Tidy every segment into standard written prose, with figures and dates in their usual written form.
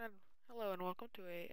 And hello and welcome to a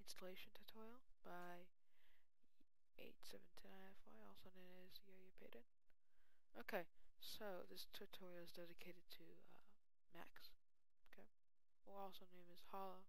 installation tutorial by 8710IFY, also known as Yo-Yo Payton. Okay, so this tutorial is dedicated to Macs. Okay, or also known as Hollow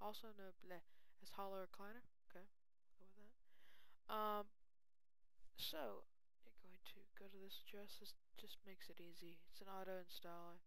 Recliner. Okay, go with that. So you're going to go to this address. This just makes it easy. It's an auto installer.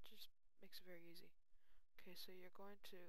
So it just makes it very easy. Okay, so you're going to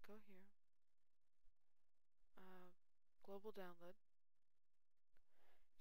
go here. Global download.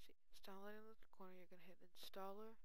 See, it's downloading in the corner. You're going to hit installer,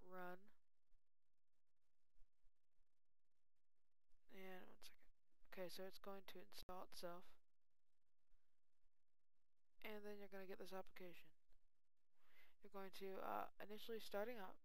run, and 1 second. Okay, so it's going to install itself, and then you're going to get this application. You're going to initially start it up,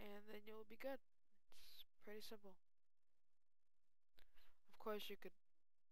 and then you'll be good. It's pretty simple. Of course, you could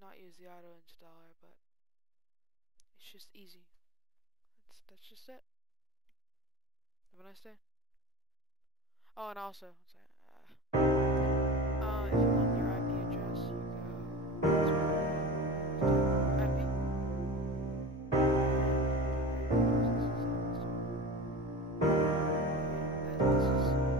not use the auto installer, but it's just easy. That's just it. Have a nice day. Oh, and also,